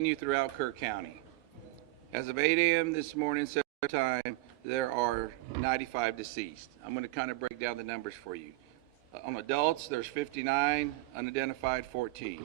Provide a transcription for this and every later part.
continue throughout Kerr County. As of 8 a.m. this morning, Central Time, there are 95 deceased. I'm going to kind of break down the numbers for you. On adults, there's 59, unidentified 14.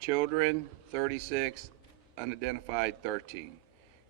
Children, 36, unidentified 13.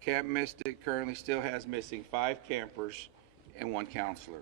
Camp Mystic currently still has missing 5 campers and 1 counselor.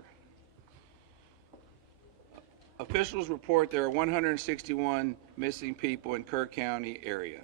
Officials report there are 161 missing people in Kerr County area.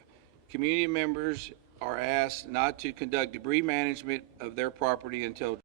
Community members are asked not to conduct debris management of their property until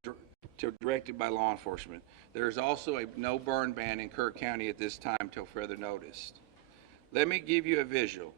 directed by law enforcement. There is also a no burn ban in Kerr County at this time until further notice. Let me give you a visual.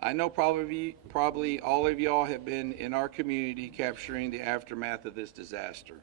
I know probably all of y'all have been in our community capturing the aftermath of this disaster.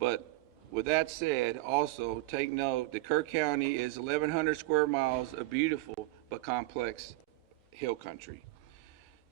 But with that said, also take note that Kerr County is 1,100 square miles of beautiful but complex hill country.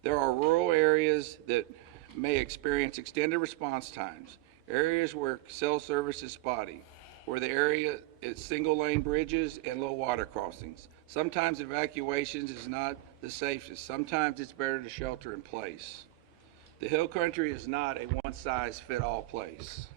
There are rural areas that may experience extended response times, areas where cell service is spotty, where the area is single-lane bridges and low water crossings. Sometimes evacuations is not the safest. Sometimes it's better to shelter in place. The hill country is not a one-size-fits-all place.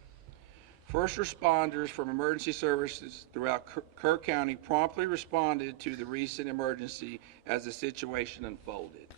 First responders from emergency services throughout Kerr County promptly responded to the recent emergency as the situation unfolded.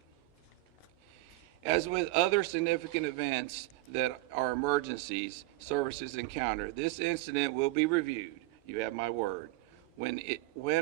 As with other significant events that are emergencies services encounter, this incident will be reviewed. You have my word. When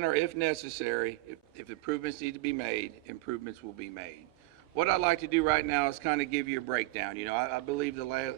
or if necessary, if improvements need to be made, improvements will be made. What I'd like to do right now is kind of give you a breakdown. You know, I believe the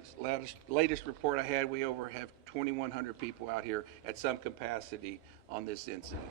latest report I had, we have 2,100 people out here at some capacity on this incident.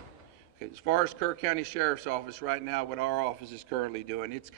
Okay, as far as Kerr County Sheriff's Office right now, what our office is currently doing, it's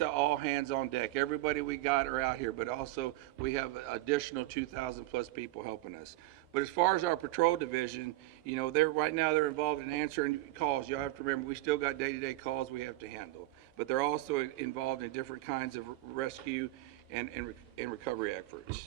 an all hands on deck. Everybody we got are out here, but also we have additional 2,000 plus people helping us. But as far as our patrol division, you know, right now they're involved in answering calls. Y'all have to remember, we still got day-to-day calls we have to handle. But they're also involved in different kinds of rescue and recovery efforts.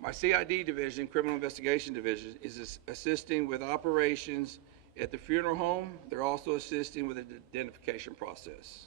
My CID division, Criminal Investigation Division, is assisting with operations at the funeral home. They're also assisting with the identification process.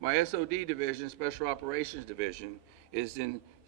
My SOD division, Special Operations Division, is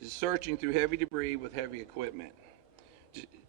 searching through heavy debris with heavy equipment.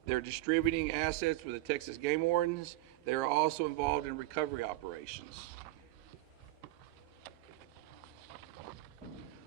They're distributing assets with the Texas Game Wardens. They are also involved in recovery operations.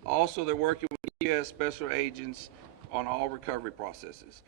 Also, they're working with ES special agents on all recovery processes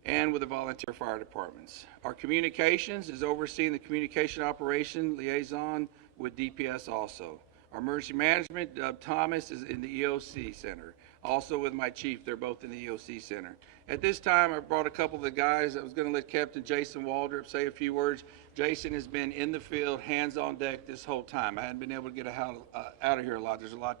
and with the volunteer fire departments. Our communications is overseeing the communication operation liaison with DPS also. Our emergency management, Thomas, is in the EOC center. Also with my chief, they're both in the EOC center. At this time, I brought a couple of the guys. I was going to let Captain Jason Waldrop say a few words. Jason has been in the field, hands on deck this whole time. I hadn't been able to get out of here a lot. There's a lot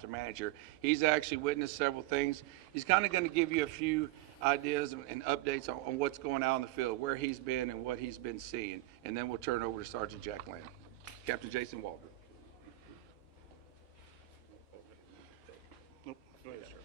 to manage here. He's actually witnessed several things. He's kind of going to give you a few ideas and updates on what's going on in the field, where he's been and what he's been seeing. And then we'll turn over to Sergeant Jack Lamb. Captain Jason Waldrop. Nope. Go ahead, sir.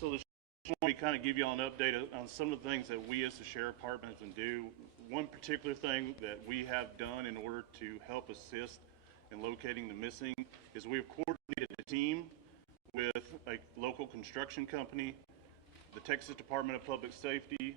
So this we kind of give you all an update on some of the things that we as the Sheriff Department have been doing. One particular thing that we have done in order to help assist in locating the missing is we have coordinated a team with a local construction company, the Texas Department of Public Safety,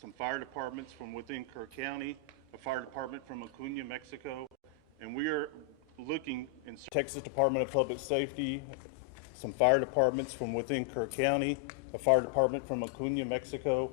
some fire departments from within Kerr County, a fire department from Acuna, Mexico, and we are looking in Texas Department of Public Safety, some fire departments from within Kerr County, a fire department from Acuna, Mexico,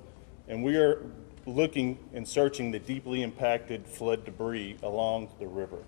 and we are looking and searching the deeply impacted flood debris along the river.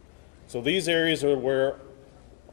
So these areas are where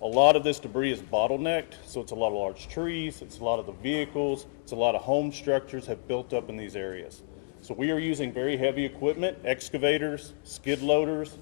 a lot of this debris is bottlenecked, so it's a lot of large trees, it's a lot of the vehicles, it's a lot of home structures have built up in these areas. So we are using very heavy equipment, excavators, skid loaders,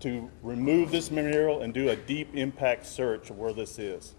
to remove this material and do a deep impact search of where this is.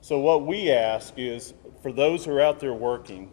So what we ask is, for those who are out there working,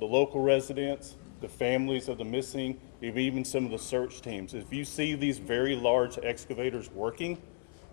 the local residents, the families of the missing, even some of the search teams, if you see these very large excavators working,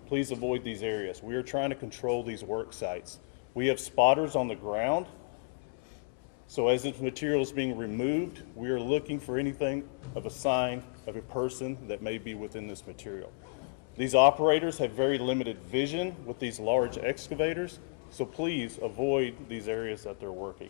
please avoid these areas. We are trying to control these work sites. We have spotters on the ground, so as this material is being removed, we are looking for anything of a sign of a person that may be within this material. These operators have very limited vision with these large excavators, so please avoid these areas that they're working.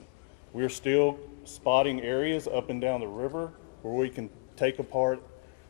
We're still spotting areas up and down the river where we can take apart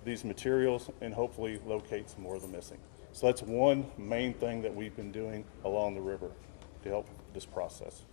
these materials and hopefully locate some more of the missing. So that's one main thing that we've been doing along the river to help this process.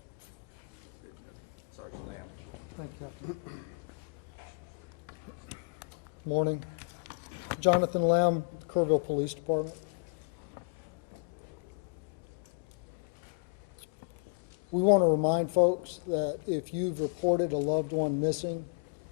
Sergeant Lamb. Thank you, Captain. Morning. Jonathan Lamb, Kerrville Police Department. We want to remind folks that if you've reported a loved one missing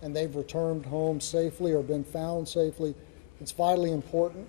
and they've returned home safely or been found safely, it's vitally important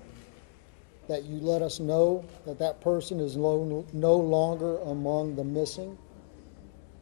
that you let us know that that person is no longer among the missing.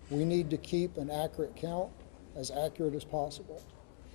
We need to keep an accurate count, as accurate as possible.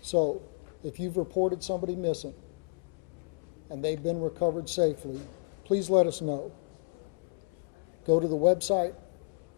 So if you've reported somebody missing and they've been recovered safely, please let us know. Go to the website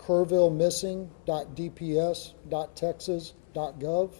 kerrvillemissing.dps.texas.gov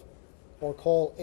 or call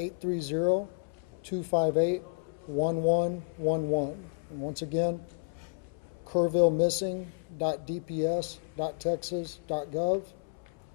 830-258-1111. And once again, kerrvillemissing.dps.texas.gov,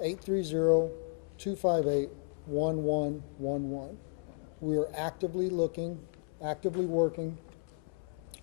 830-258-1111. We are actively working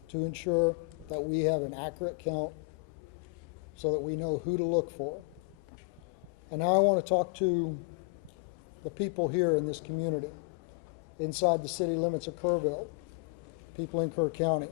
to ensure that we have an accurate count so that we know who to look for. And now I want to talk to the people here in this community, inside the city limits of Kerrville, people in Kerr County.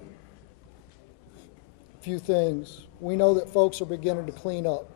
A few things. We know that folks are beginning to clean up,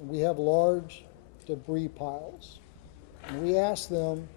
and we have large debris piles. And we ask them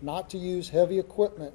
not to use heavy equipment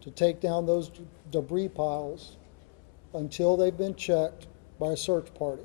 to take down those debris piles until they've been checked by a search party,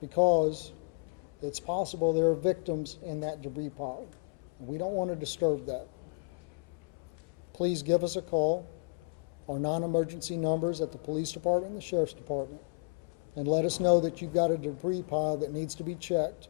because it's possible there are victims in that debris pile, and we don't want to disturb that. Please give us a call, our non-emergency numbers at the police department and the sheriff's department, and let us know that you've got a debris pile that needs to be checked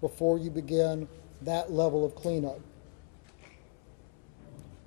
before you begin that level of cleanup.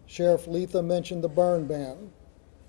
Sheriff Letha mentioned the burn ban.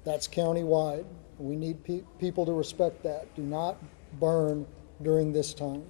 That's countywide. We need people to respect that. Do not burn during this time.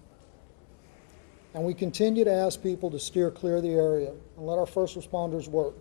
And we continue to ask people to steer clear of the area and let our first responders work.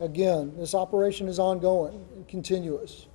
Again, this operation is ongoing and continuous.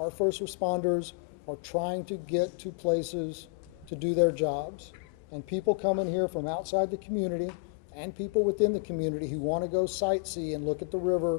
Our first responders are trying to get to places to do their jobs. And people coming here from outside the community and people within the community who want to go sightsee and look at the river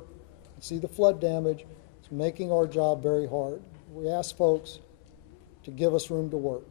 and see the flood damage, it's making our job very hard. We ask folks to give us room to work.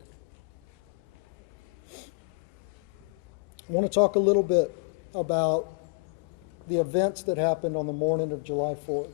I want to talk a little bit about the events that happened on the morning of July 4th,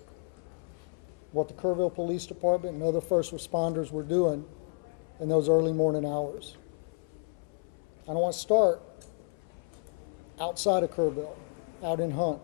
what the Kerrville Police Department and other first responders were doing in those early morning hours. And I want to start outside of Kerrville, out in Hunt.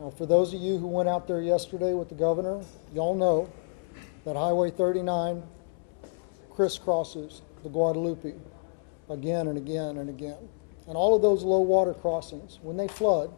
Now, for those of you who went out there yesterday with the governor, y'all know that Highway 39 crisscrosses the Guadalupe again and again and again. And all of those low water crossings, when they flood,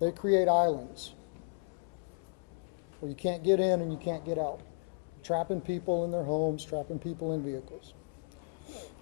they create islands where you can't get in and you can't get out, trapping people in their homes, trapping people in vehicles.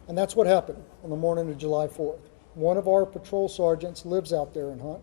And that's what happened on the morning of July 4th. One of our patrol sergeants lives out there in Hunt,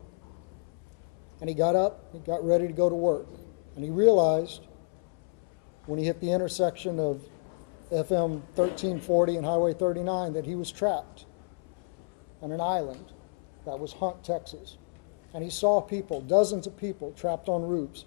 and he got up, he got ready to go to work, and he realized when he hit the intersection of FM 1340 and Highway 39 that he was trapped on an island that was Hunt, Texas. And he saw people, dozens of people trapped on roofs.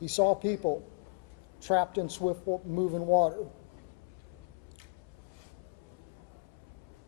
He saw people trapped in swift moving water.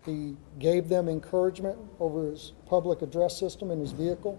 He gave them encouragement over his public address system in his vehicle.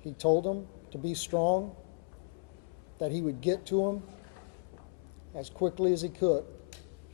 He told them to be strong, that he would get to them as quickly as he could,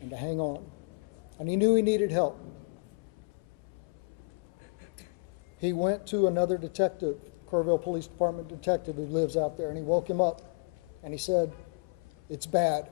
and to hang on. And he knew he needed help. He went to another detective, Kerrville Police Department detective who lives out there, and he woke him up, and he said, "It's bad.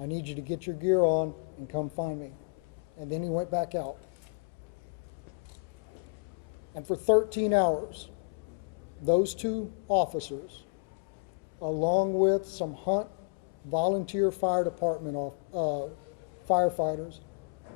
I need you to get your gear on and come find me." And then he went back out. And for 13 hours, those two officers, along with some Hunt volunteer fire department firefighters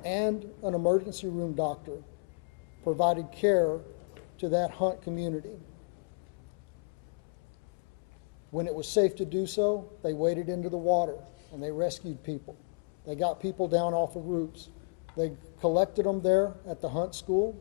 and an emergency room doctor, provided care to that Hunt community. When it was safe to do so, they waded into the water and they rescued people. They got people down off of roofs. They collected them there at the Hunt School.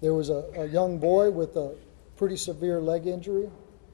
There was a young boy with a pretty severe leg injury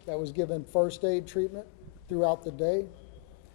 that was given first aid treatment throughout the day.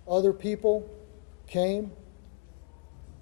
Other people came.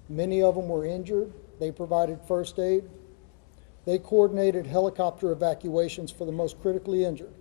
Many of them were injured. They provided first aid. They coordinated helicopter evacuations for the most critically injured,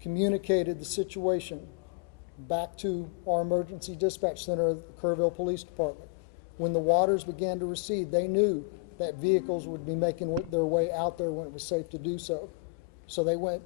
communicated the situation back to our emergency dispatch center of the Kerrville Police Department. When the waters began to recede, they knew that vehicles would be making their way out there when it was safe to do so. So they went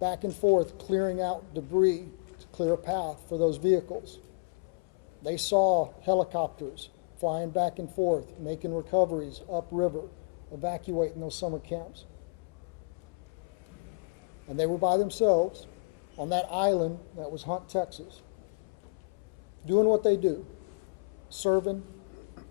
back and forth, clearing out debris to clear a path for those vehicles. They saw helicopters flying back and forth, making recoveries upriver, evacuating those summer camps. And they were by themselves on that island that was Hunt, Texas, doing what they do, serving,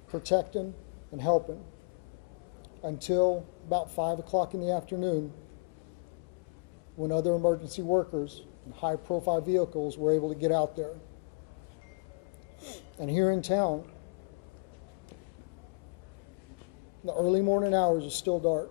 protecting, and helping, until about 5 o'clock in the afternoon, when other emergency workers and high-profile vehicles were able to get out there. And here in town, the early morning hours is still dark.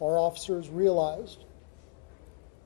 Our officers realized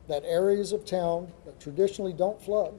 that areas of town that traditionally don't flood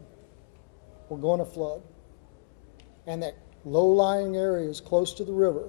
were going to flood, and that low-lying areas close to the river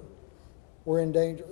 were in danger.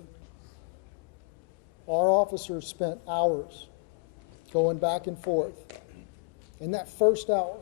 Our officers spent hours going back and forth. In that first hour,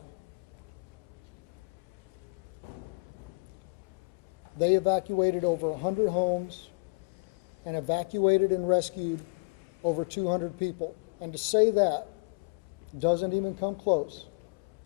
they evacuated over 100 homes and evacuated and rescued over 200 people. And to say that doesn't even come close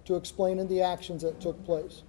to explaining the actions that took place.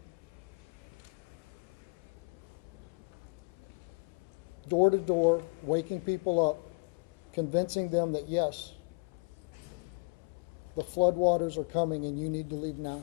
Door to door, waking people up, convincing them that yes, the floodwaters are coming and you need to leave now.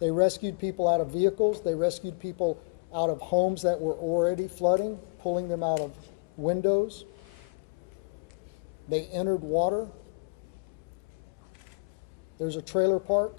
They rescued people out of vehicles. They rescued people out of homes that were already flooding, pulling them out of windows. They entered water. There's a trailer park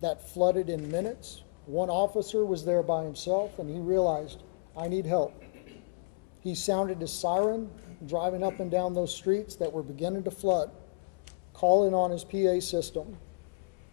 that flooded in minutes. One officer was there by himself and he realized, I need help. He sounded his siren, driving up and down those streets that were beginning to flood, calling on his PA system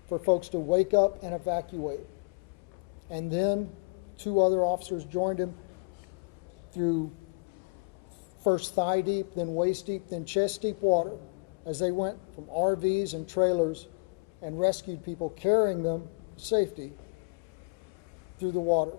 for folks to wake up and evacuate. And then 2 other officers joined him through first thigh deep, then waist deep, then chest deep water as they went from RVs and trailers and rescued people, carrying them to safety through the water.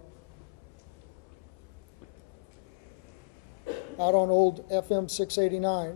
Out on old FM 689,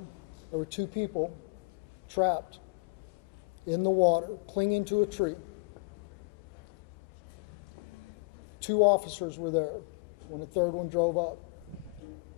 there were 2 people trapped in the water, clinging to a tree. 2 officers were there when the 3rd one drove up.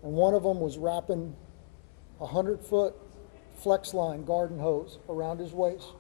And one of them was wrapping a 100-foot flex line garden hose around his waist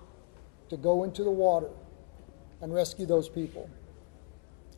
to go into the water and rescue those people.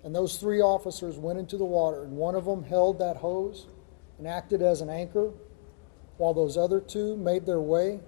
And those 3 officers went into the water, and one of them held that hose and acted as an anchor while those other 2 made their way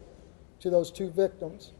to those 2 victims,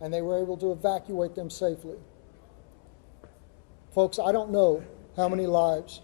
and they were able to evacuate them safely. Folks, I don't know how many lives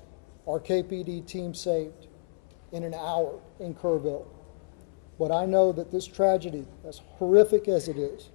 our KPD team saved in an hour in Kerrville, but I know that this tragedy, as horrific as it is,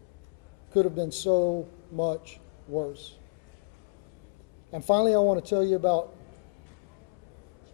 could have been so much worse. And finally, I want to tell you about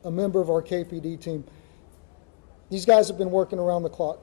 a member of our KPD team. These guys have been working around the clock.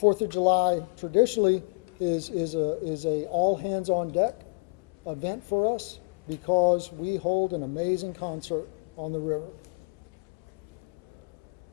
4th of July traditionally is a all hands on deck event for us because we hold an amazing concert on the river.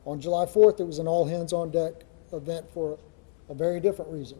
On July 4th, it was an all hands on deck event for a very different reason.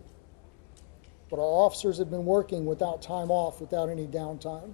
But our officers have been working without time off, without any downtime,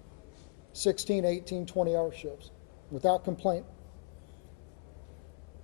16, 18, 20-hour shifts, without complaint.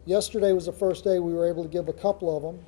Yesterday was the first day we were able to give a couple of them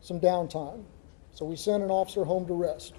some downtime. So we sent an officer home to rest.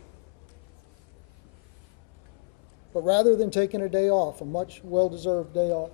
But rather than taking a day off, a much well-deserved day off,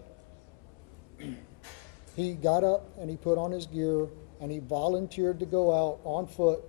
he got up and he put on his gear and he volunteered to go out on foot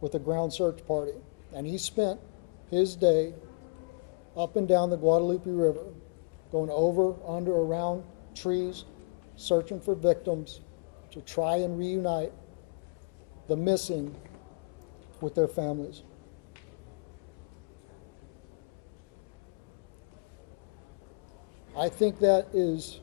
with a ground search party. And he spent his day up and down the Guadalupe River, going over, under, around trees, searching for victims to try and reunite the missing with their families. I think that is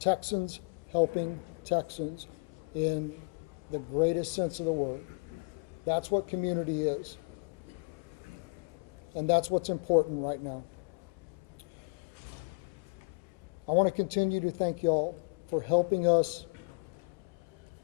Texans helping Texans in the greatest sense of the word. That's what community is. And that's what's important right now. I want to continue to thank y'all for helping us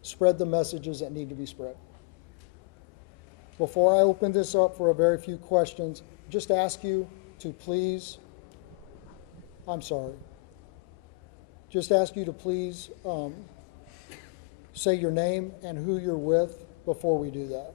spread the messages that need to be spread. Before I open this up for a very few questions, just ask you to please, just ask you to please say your name and who you're with before we do that.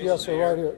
Yes, sir, right here.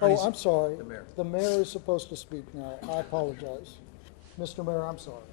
Oh, I'm sorry. The mayor is supposed to speak now. I apologize. Mr. Mayor, I'm sorry.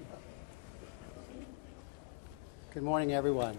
Good morning, everyone.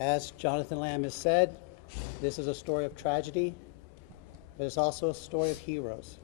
As Jonathan Lamb has said, this is a story of tragedy, but it's also a story of heroes.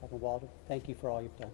Captain Walden, thank you for all you've done.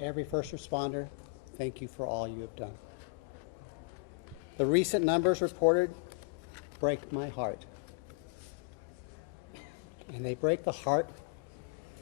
Every first responder, thank you for all you have done. The recent numbers reported break my heart. And they break the heart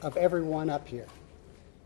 of everyone up here,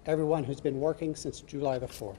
everyone who's been working since July the 4th.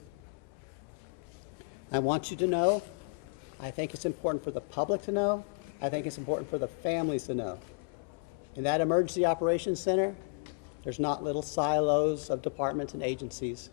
I want you to know, I think it's important for the public to know, I think it's important for the families to know. In that Emergency Operations Center, there's not little silos of departments and agencies.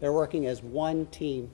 They're working as one team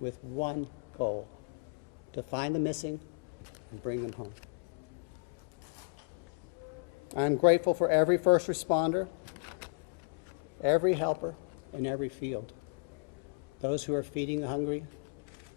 with one goal, to find the missing and bring them home. I'm grateful for every first responder, every helper in every field. Those who are feeding the hungry,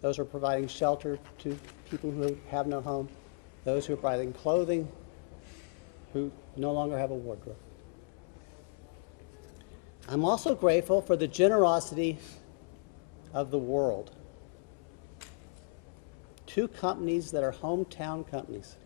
those who are providing shelter to people who have no home, those who are providing clothing, who no longer have a wardrobe. I'm also grateful for the generosity of the world. Two companies that are hometown companies,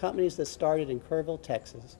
companies that started in Kerrville, Texas,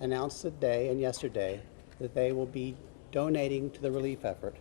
announced today and yesterday that they will be donating to the relief effort.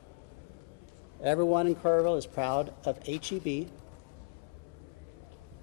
Everyone in Kerrville is proud of HEB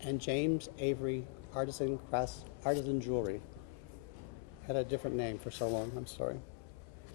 and James Avery Artisan Jewelry. Had a different name for so long, I'm sorry.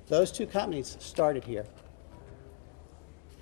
Those two companies started here.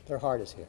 Their heart is here.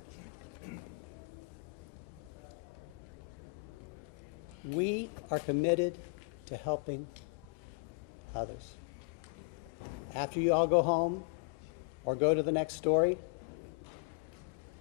We are committed to helping others. After you all go home or go to the next story,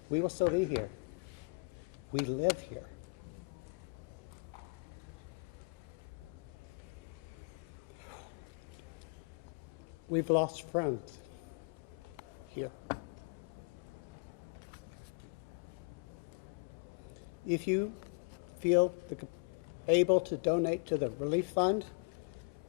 we will still be here. We live here. We've lost friends here. If you feel able to donate to the relief fund,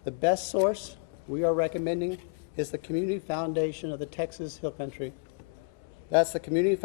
the best source we are recommending is the Community Foundation of the Texas Hill Country. That's the community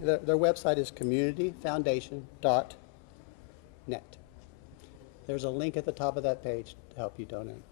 their website is communityfoundation.net. There's a link at the top of that page to help you donate.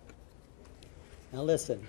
Now listen,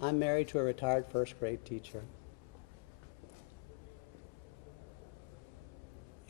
I'm married to a retired first grade teacher.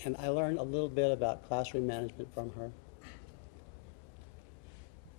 And I learned a little bit about classroom management from her.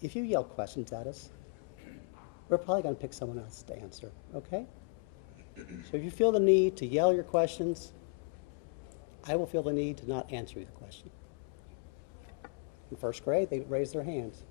If you yell questions at us, we're probably going to pick someone else to answer, okay? So if you feel the need to yell your questions, I will feel the need to not answer the question. In first grade, they raised their hands.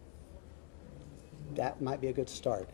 That might be a good start.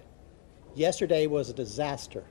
Yesterday was a disaster,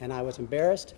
and I was embarrassed.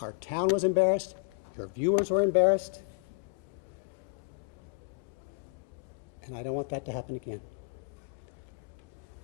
Our town was embarrassed. Your viewers were embarrassed. and I don't want that to happen again.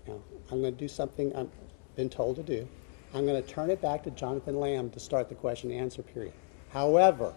Now, I'm going to do something I've been told to do. I'm going to turn it back to Jonathan Lamb to start the question and answer period. However,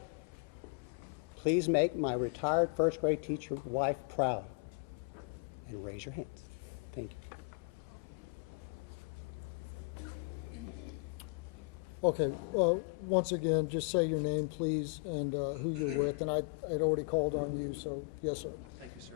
please make my retired first grade teacher wife proud and raise your hands. Thank you. Okay, once again, just say your name, please, and who you're with, and I'd already called on you, so yes, sir. Thank you, sir.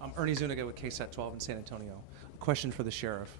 I'm Ernie Zuniga with KSAT 12 in San Antonio. A question for the sheriff.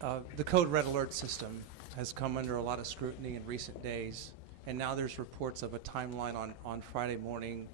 The code red alert system has come under a lot of scrutiny in recent days, and now there's reports of a timeline on Friday morning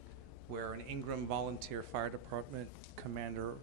where an Ingram Volunteer Fire Department commander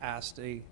asked a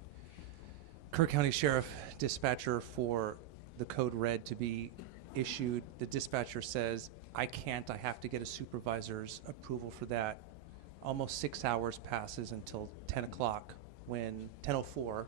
Kerr County Sheriff dispatcher for the code red to be issued. The dispatcher says, I can't, I have to get a supervisor's approval for that. Almost 6 hours passes until 10 o'clock, 10:04,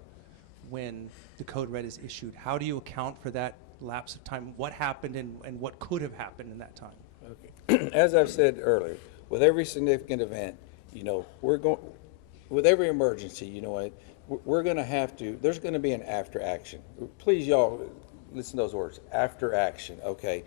when the code red is issued. How do you account for that lapse of time? What happened and what could have happened in that time? Okay. As I've said earlier, with every significant event, with every emergency, we're going to have to, there's going to be an after action. Please, y'all, listen to those words, after action, okay?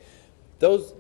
Those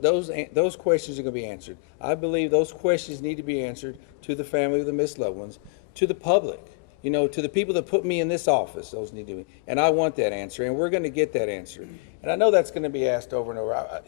questions are going to be answered. I believe those questions need to be answered to the family of the missed loved ones, to the public, to the people that put me in this office. Those need to be, and I want that answer, and we're going to get that answer. And I know that's going to be asked over and over.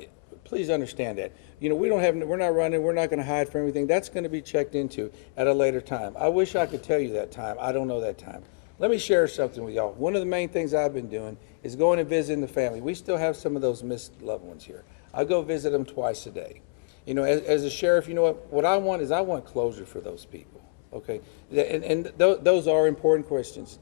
Please understand that. We're not running, we're not going to hide from everything. That's going to be checked into at a later time. I wish I could tell you that time. I don't know that time. Let me share something with y'all. One of the main things I've been doing is going and visiting the family. We still have some of those missed loved ones here. I go visit them twice a day. As a sheriff, what I want is I want closure for those people, okay? And those are important questions.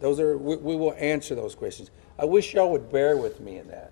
We will answer those questions. I wish y'all would bear with me in that,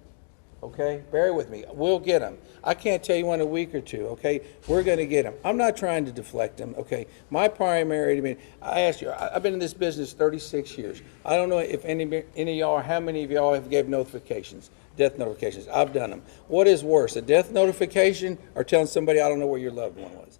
okay? Bear with me. We'll get them. I can't tell you in a week or two, okay? We're going to get them. I'm not trying to deflect them, okay? My primary, I asked you, I've been in this business 36 years. I don't know if any of y'all, or how many of y'all have gave notifications, death notifications. I've done them. What is worse, a death notification or telling somebody I don't know where your loved one was?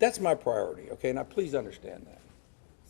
That's my priority, okay? Now, please understand that.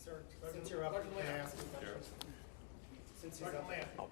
Sir, since you're up, can I ask a question? Since he's up.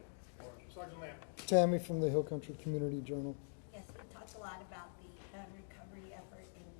Sergeant Lamb. Tammy from the Hill Country Community Journal. Yes, we talked a lot about the recovery effort, and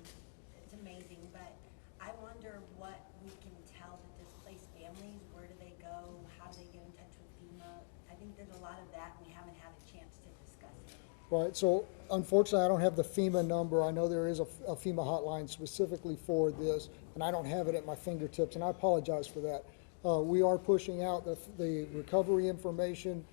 it's amazing, but I wonder what we can tell the displaced families. Where do they go? How do they get in touch with FEMA? I think there's a lot of that, and we haven't had a chance to discuss it. Right, so unfortunately, I don't have the FEMA number. I know there is a FEMA hotline specifically for this, and I don't have it at my fingertips, and I apologize for that. We are pushing out the recovery information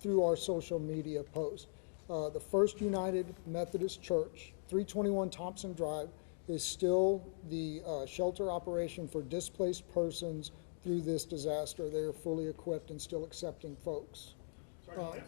through our social media posts. The First United Methodist Church, 321 Thompson Drive, is still the shelter operation for displaced persons through this disaster. They are fully equipped and still accepting folks. Sergeant Lamb.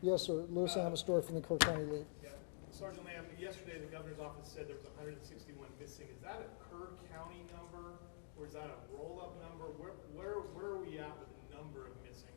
Yes, sir. Lewis Amastor from the Kerr County League. Yeah. Sergeant Lamb, yesterday the governor's office said there was 161 missing. Is that a Kerr County number, or is that a roll-up number? Where are we at with the number of missing?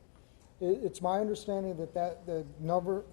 It's my understanding that the number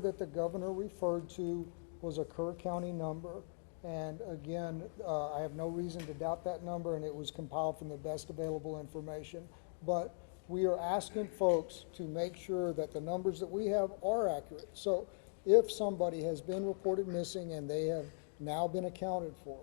that the governor referred to was a Kerr County number. And again, I have no reason to doubt that number, and it was compiled from the best available information. But we are asking folks to make sure that the numbers that we have are accurate. So if somebody has been reported missing and they have now been accounted for,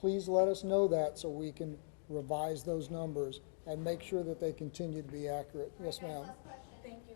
please let us know that so we can revise those numbers and make sure that they continue to be accurate. Yes, ma'am. Thank you.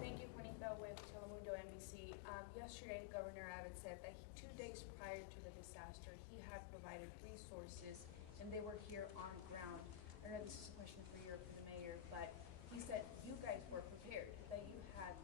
Thank you, Juanita with Telemundo NBC. Yesterday, Governor Abbott said that 2 days prior to the disaster, he had provided resources and they were here on ground. I know this is a question for you or for the mayor, but he said you guys were prepared, that you had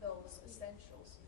those essentials.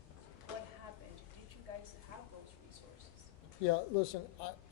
What happened? Did you guys have those resources? Yeah, listen,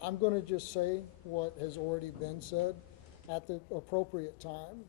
I'm going to just say what has already been said. At the appropriate time,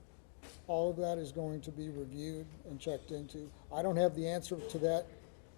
all of that is going to be reviewed and checked into. I don't have the answer to that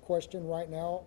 question right now.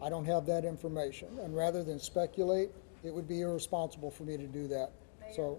I don't have that information. And rather than speculate, it would be irresponsible for me to do that. Mayor, So,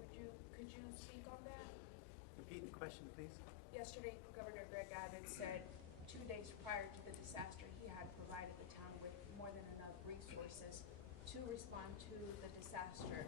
could you speak on that? Repeat the question, please. Yesterday, Governor Greg Abbott said 2 days prior to the disaster, he had provided the town with more than enough resources to respond to the disaster.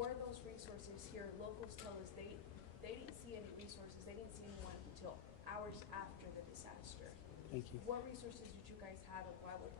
were those resources here? Locals tell us they didn't see any resources, they didn't see anyone until hours after the disaster. Thank you. What resources did you guys have, and why wasn't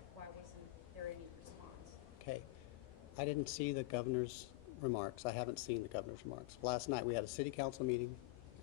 there any response? Okay. I didn't see the governor's remarks. I haven't seen the governor's remarks. Last night, we had a city council meeting,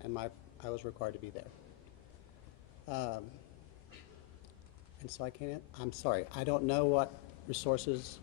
and I was required to be there. And so I can't, I'm sorry, I don't know what resources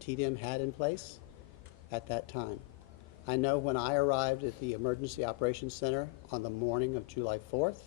TDM had in place at that time. I know when I arrived at the Emergency Operations Center on the morning of July 4th,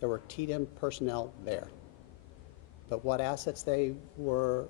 there were TDM personnel there. But what assets they were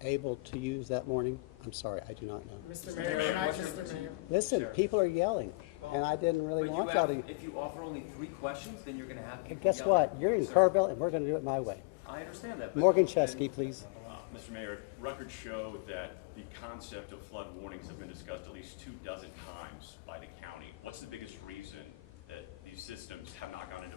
able to use that morning, I'm sorry, I do not know. Mr. Mayor, can I just, Mr. Mayor? Listen, people are yelling, and I didn't really But want y'all to. if you offer only 3 questions, then you're gonna have And people guess yelling. what? You're in Kerrville, and we're gonna do it my way. I understand that. but- Morgan Chesky, please. Mr. Mayor, records show that the concept of flood warnings have been discussed at least 24 times by the county. What's the biggest reason that these systems have not gone into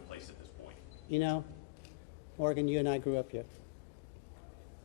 place at this point? You know, Morgan, you and I grew up here.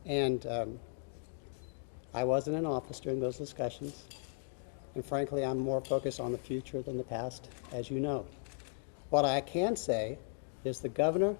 And I wasn't in office during those discussions. And frankly, I'm more focused on the future than the past, as you know. What I can say is the governor,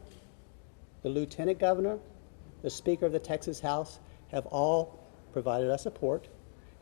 the lieutenant governor, the Speaker of the Texas House have all provided us support,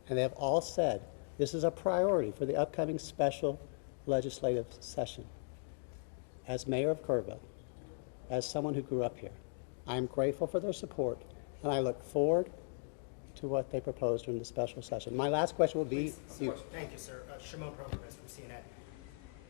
and they have all said this is a priority for the upcoming special legislative session. As mayor of Kerrville, as someone who grew up here, I'm grateful for their support, and I look forward to what they propose during the special session. My last question will be you. Thank you, sir. Shimon Promes from CNN.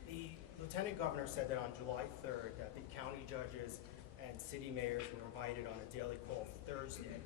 The Lieutenant Governor said that on July 3rd that the county judges and city mayors were invited on a daily call Thursday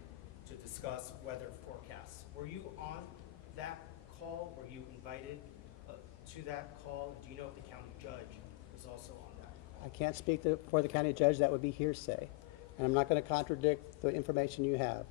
to discuss weather forecasts. Were you on that call? Were you invited to that call? Do you know if the county judge was also on that? I can't speak for the county judge. That would be hearsay. And I'm not going to contradict the information you have.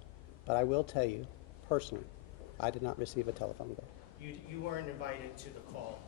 But I will tell you, personally, I did not receive a telephone call. You weren't invited to the call,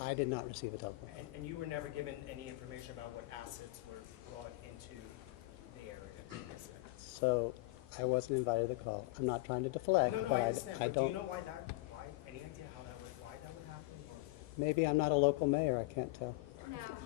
I did not receive a telephone call. and you were never given any information about what assets were brought into the area. So I wasn't invited to the call. I'm not trying to deflect, No, but I understand. I But do you don't. know why any idea why that would happen? Or? Maybe I'm not a local mayor. I can't tell.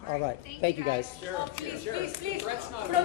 All right. Thank you, guys. Oh, please, from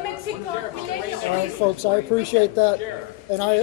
Mexico, All right, folks, I appreciate that, and I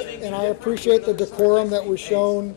appreciate the decorum that was shown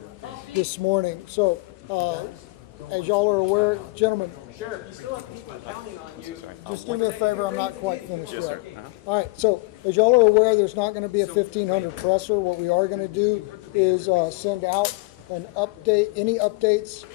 this morning. So, as y'all are aware, gentlemen, just do me a favor, I'm not quite finished yet. All right, so as y'all are aware, there's not going to be a 1500 presser. What we are going to do is send out an update, any updates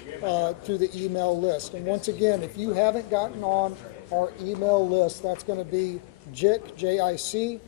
through the email list. And once again, if you haven't gotten on our email list, that's going to be JIC, J-I-C,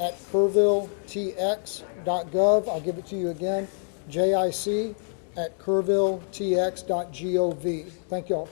at kerrvilletx.gov. I'll give it to you again, JIC at kerrvilletx.gov. Thank y'all.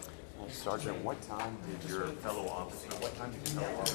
Sergeant, what time did your fellow officer tell us?